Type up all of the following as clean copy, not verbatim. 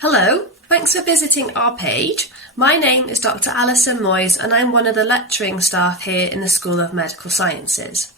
Hello, thanks for visiting our page. My name is Dr. Alyson Moyes and I'm one of the lecturing staff here in the School of Medical Sciences.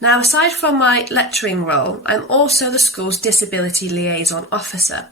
Now, aside from my lecturing role, I'm also the school's Disability Liaison Officer.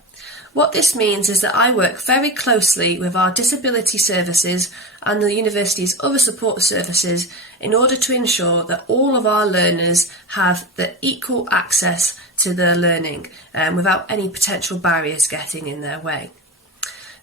What this means is that I work very closely with our disability services and the university's other support services in order to ensure that all of our learners have the equal access to their learning without any potential barriers getting in their way.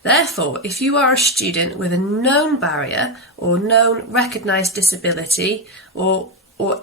Therefore, if you are a student with a known barrier or known recognised disability or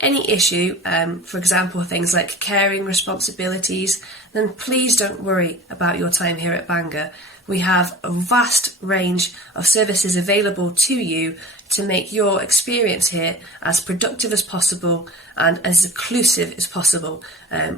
any issue, for example, things like caring responsibilities, then please don't worry about your time here at Bangor. We have a vast range of services available to you to make your experience here as productive as possible and as inclusive as possible.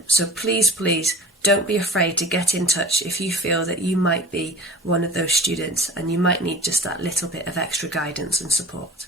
So please don't be afraid to get in touch if you feel that you might be one of those students and you might need just that little bit of extra guidance and support.